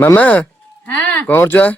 मामा हाँ कौन छुआ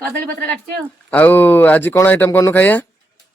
कदली पत्र काटछु आउ आज कौन आइटम करनु खाइया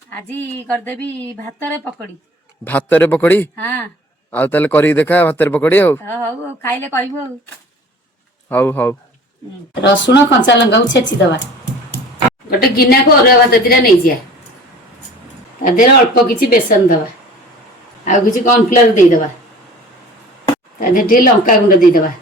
आज करदेबी भातरे पकड़ी भात रे पकड़ी हाँ आउ ताले करी देखा भात रे पकड़ी आउ हौ खाइले कहबो हाउ हाउ रसुण कंचा लंका को छेची दबा गोटे गिना को अरुआ भात दिटा नहीं जा ता देहरे अल्प किछि बेसन दबा आउ किछि कॉर्नफ्लोर दे दबा ता देहरे टे लंका गुंड दे दबा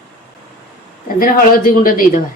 ता देहरे हळदी गुंड दे दबा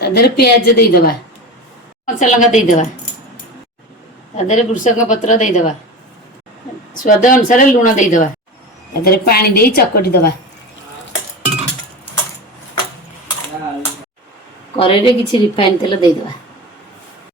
ता देहरे प्याज दे दबा कंचा लंका दे दबा ता देहरे भृषंग पत्र दे दबा स्वाद अनुसार लूण दे दबा ता देहरे पानी दे चकटी दबा करेई रे किछि रिफाइन तेल दे दबा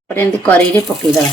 पर एंती करेई रे पकई दबा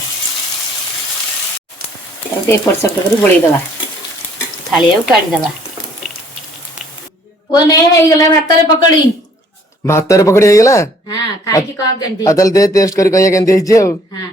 ताते एपट सेपट करी गोळेई दबा थाली आउ काढी दबा ओ ने हे गेला भातरे पकड़ी भात रे पकड़ी हेगला हां खाई की कह केंती आ ताले दे टेस्ट करी कहिया केंती हिची आउ हां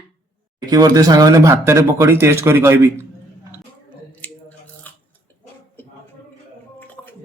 देखि मोर दे सांग माने भात रे पकड़ी टेस्ट करी कहबी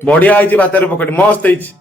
बढ़िया आइची भात रे पकड़ी मस्त आइची